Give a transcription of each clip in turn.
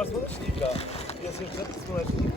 ma słonecznika. Jest jeszcze słonecznik.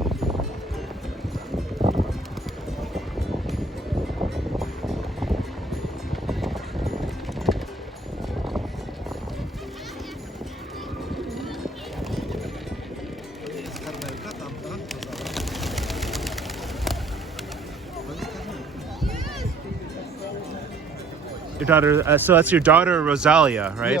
Your daughter, so that's your daughter Rosalia, right?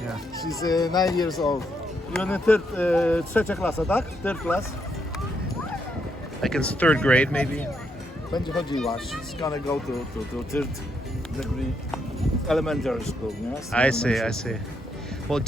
Yeah. She's 9 years old. You're in the trzecia klasa, tak? Third class? Like in third grade, maybe? Będzie chodziła. She's gonna go to third degree elementary school. Yes? I see. Well,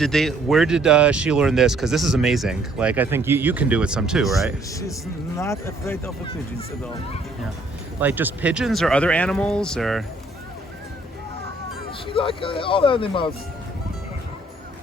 where did she learn this? Because this is amazing. Like, I think you can do it some too, right? She's not afraid of the pigeons at all. Yeah. Like just pigeons or other animals or? She like all animals.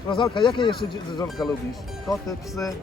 Rozalka, jakie jeszcze zwierzęta lubisz? Koty, psy?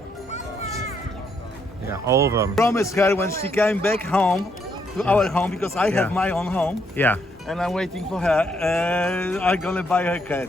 Yeah, all of them. Promised her when she came back home to our home, because I have my own home. Yeah. And I'm waiting for her. I'm gonna buy her cat.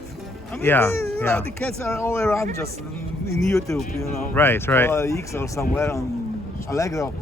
I mean, you know, the cats are all around just in YouTube, you know. Right. Or X or somewhere on Allegro.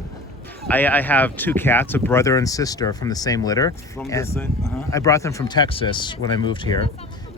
I have two cats, a brother and sister from the same litter. From the same. I brought them from Texas when I moved here,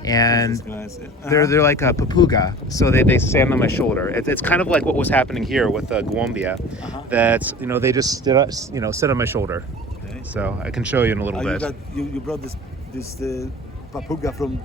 and Uh-huh. they're like a papuga, so they stand on my shoulder. It's kind of like what was happening here with Gołębie, that they just sit on my shoulder. Okay. So I can show you in a little bit. You brought this papuga from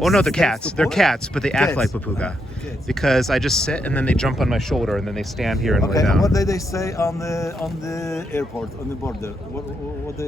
Oh no, they're States cats. to They're Poland? cats, but they act like papuga. Cats. Because I just sit and then they jump on my shoulder and then they stand here and lay Okay, down. what did they say on the airport, on the border? What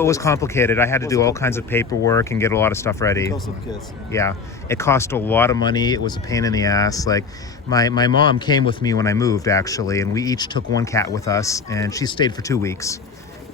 It was complicated. I had to do all kinds of paperwork and get a lot of stuff ready. Because of kids. Yeah, it cost a lot of money. It was a pain in the ass. Like my mom came with me when I moved actually, and we each took one cat with us, and she stayed for 2 weeks.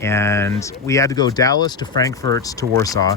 And we had to go Dallas to Frankfurt to Warsaw.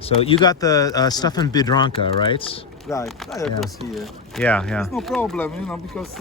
So you got the stuff in Biedronka, right? Right, I was here. Yeah. There's no problem, because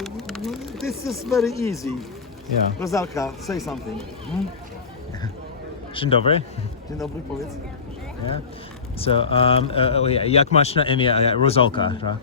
this is very easy. Yeah. Rozalka, say something. Dzień dobry. Dzień dobry, powiedz. Yeah. So, jak masz na imię? Rozalka, tak?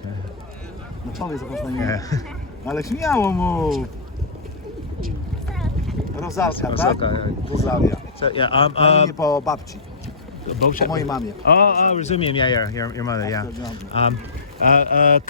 No powiedz, jak masz na imię. Ale śmiało mów. Rozalka, Rozalka, tak? yeah. Rosalia. So, yeah, Na imię po babci, Boże? po mojej mamie. Rozumiem, your mother, yeah.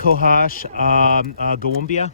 Kochasz Gołębia?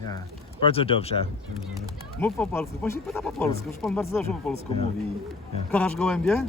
Yeah. Bardzo dobrze. Mów po polsku, pan się pyta po polsku, już pan bardzo dobrze po polsku mówi. Yeah. Kochasz gołębie?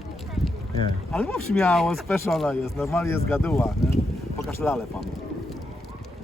Yeah. Ale mów śmiało, speszona jest, normalnie jest gaduła, nie? Pokaż lalę panu.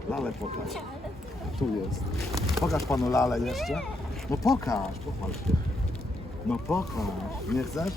Lalę pokaż. Tu jest. Pokaż panu lalę jeszcze. No pokaż, pochwal się. No pokaż. Nie chcesz?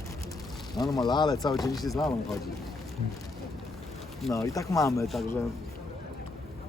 No ma lalę, cały dzień się z lalą chodzi. No i tak mamy, także...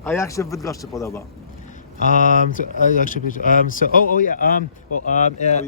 A jak się w Bydgoszczy podoba? you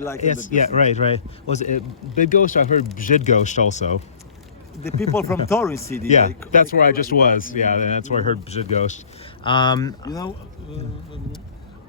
like yes, it, yeah, right. Was it Bydgoszcz? I heard Bydgoszcz also. The people from Toruń city. Yeah, they that's where I call just like was. that, Yeah, that's where I heard Bydgoszcz. You know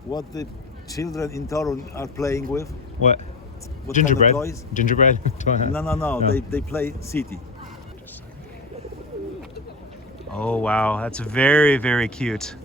what the children in Toruń are playing with? What? What Gingerbread? Kind of toys? Gingerbread? No. They play city. Oh wow, that's very, very cute.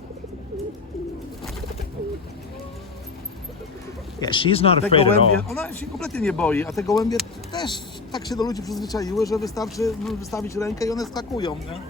Yeah, she's not Te afraid at gołębie, all. ona się kompletnie nie boi, a te gołębie też tak się do ludzi przyzwyczaiły, że wystarczy wystawić rękę i one skakują, nie?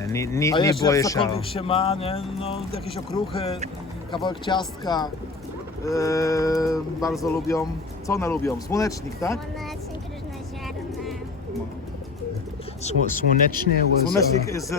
Yeah, nie A jeszcze boję jak się. cokolwiek się ma, nie? No jakieś okruchy, kawałek ciastka, bardzo lubią. Co one lubią? Słonecznik, tak? Słonecznik, różne ziarna. Słoneczny was... Słonecznik is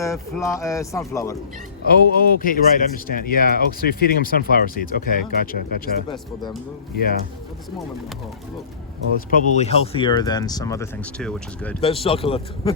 sunflower. Oh, okay, right, I understand. Yeah, oh, so you're feeding them sunflower seeds. Okay, gotcha. It's the best for them. Yeah. For this moment. Oh, look. Well, it's probably healthier than some other things too, which is good. There's chocolate. Yeah.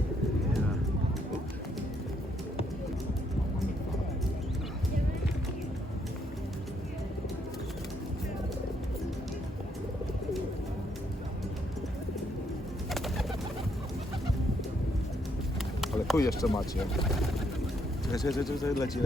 Ale tu jeszcze macie. Czekaj, leci.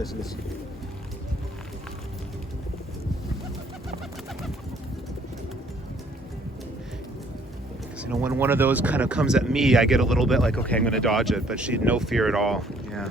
You know, when one of those kind of comes at me, I get a little bit like, okay, I'm going to dodge it, but she had no fear at all. Yeah.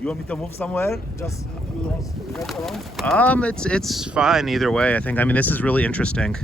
You want me to move somewhere? Just get along? It's fine either way. I think. I mean, this is really interesting.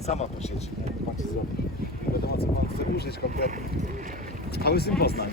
Sama posiedź. Pan ci zrobi. Nie wiadomo, co pan chce użyć konkretnie. How is in Poznań?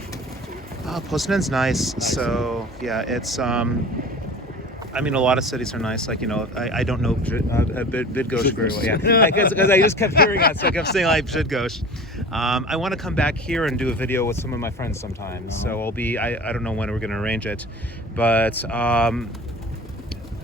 Poznan's nice. So yeah, it's I mean, a lot of cities are nice. Like, you know, I don't know Bydgoszcz very well. Yeah, because I just kept hearing that, so I kept saying like Bydgoszcz. I want to come back here and do a video with some of my friends sometime. So I'll be. I don't know when we're going to arrange it, but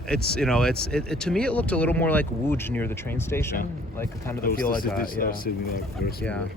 it's, you know, it to me it looked a little more like Łódź near the train station, like kind of the feel like that. Yeah.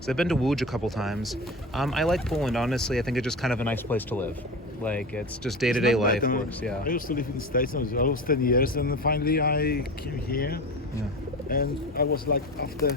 So I've been to Łódź a couple times. I like Poland, honestly. I think it's just kind of a nice place to live. Like, it's just day-to-day life works, yeah. I used to live in the States. I was 10 years, and finally I came here. Yeah. And I was like, after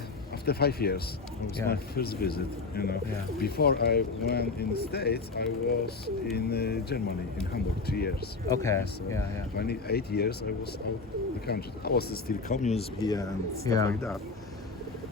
5 years, it was my first visit. You know, before I went in the States, I was in Germany, in Hamburg, 2 years. Okay. So Yeah. Finally, 8 years, I was out of the country. I was still communism here and stuff like that.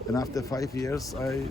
And after 5 years, I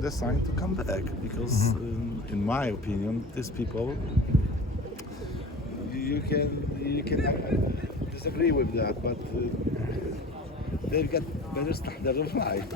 decided to come back because, in my opinion, these people, you can disagree with that, but they've got better standard of life.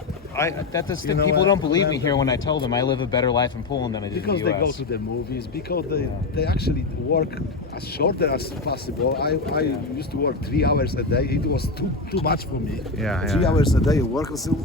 People don't believe me here when I tell them I live a better life in Poland than I did Because in the they go US. to the movies, because they actually work as shorter as possible. I used to work 3 hours a day. It was too much for me. 3 hours a day of work. So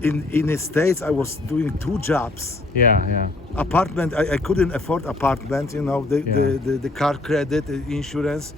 in the States, I was doing 2 jobs. Yeah. Apartment, I couldn't afford apartment. You know, the car credit, the insurance.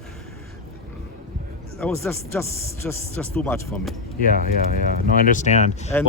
That was just too much for me. Yeah. No, I understand. And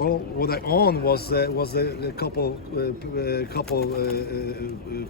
all what I owned was a couple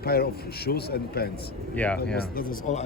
pair of shoes and pants. That was all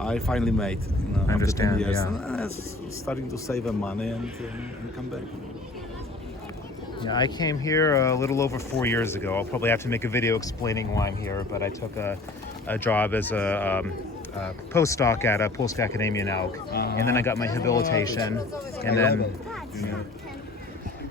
I finally made. You know, I understand. After 10 years. Yeah. And I was starting to save money and come back. Yeah, I came here a little over 4 years ago. I'll probably have to make a video explaining why I'm here, but I took a job as a postdoc at a Polska Akademia Nauk, and then I got my habilitation, and then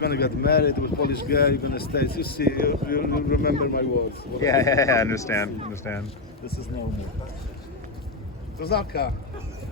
You're gonna get married with a Polish girl. You're gonna stay. You see, you'll remember my words. I understand. This is normal. Kozaka,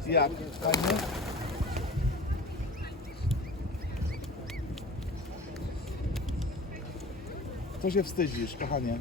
jak? Fajnie? Co się wstydzisz, kochanie?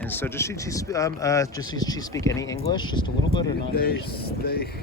And so, does she speak any English? Just a little bit, or not? They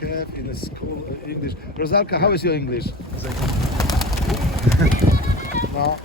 have in a school English. Rosalka, how is your English? No,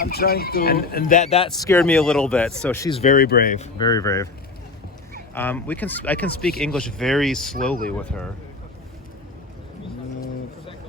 I'm trying to. And that scared me a little bit. So she's very brave, very brave. I can speak English very slowly with her.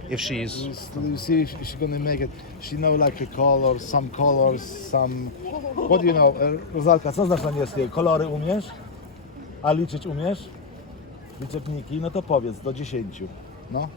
if she's. You see, she's gonna make it. She know like a color, some. What do you know? Rozalka, co znasz angielskiego? Kolory umiesz? A liczyć umiesz? Liczebniki? No to powiedz, do 10. No. 1,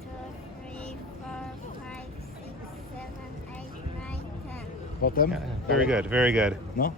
2, 3, 4, 5, 6, 7, 8, 9, 10. Potem? Very good, very good. No.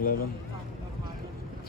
11,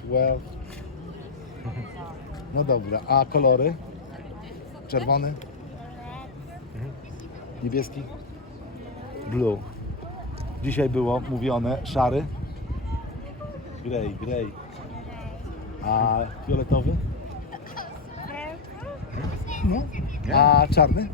12. No dobra, a kolory? Czerwony? Red, Niebieski? Blue. Dzisiaj było mówione szary? Grey. A fioletowy? No. A czarny?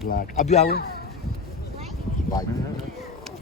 Black. A biały? White.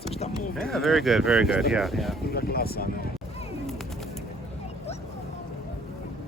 Coś tam mówi. Yeah, very good, very good. Yeah. Druga klasa. No.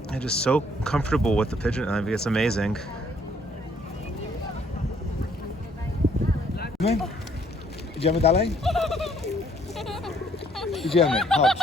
I'm just so comfortable with the pigeon. I think it's amazing. Idziemy dalej? Idziemy, chodź.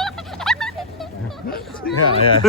Yeah.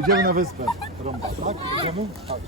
Idziemy na wyspę. Rąba, tak? Idziemy? Chodź.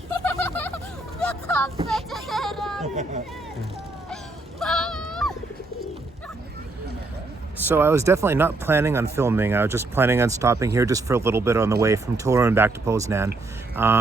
co będzie teraz? So I was definitely not planning on filming. I was just planning on stopping here just for a little bit on the way from Toruń back to Poznań.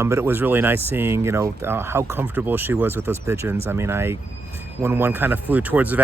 But it was really nice seeing, how comfortable she was with those pigeons. I mean, when one kind of flew towards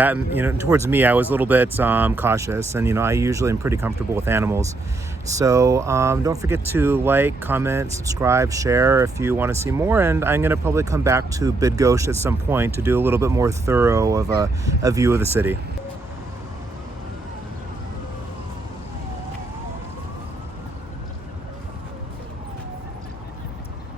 towards me, I was a little bit cautious, and I usually am pretty comfortable with animals. So don't forget to like, comment, subscribe, share if you want to see more. And I'm going to probably come back to Bydgoszcz at some point to do a little bit more thorough of a view of the city.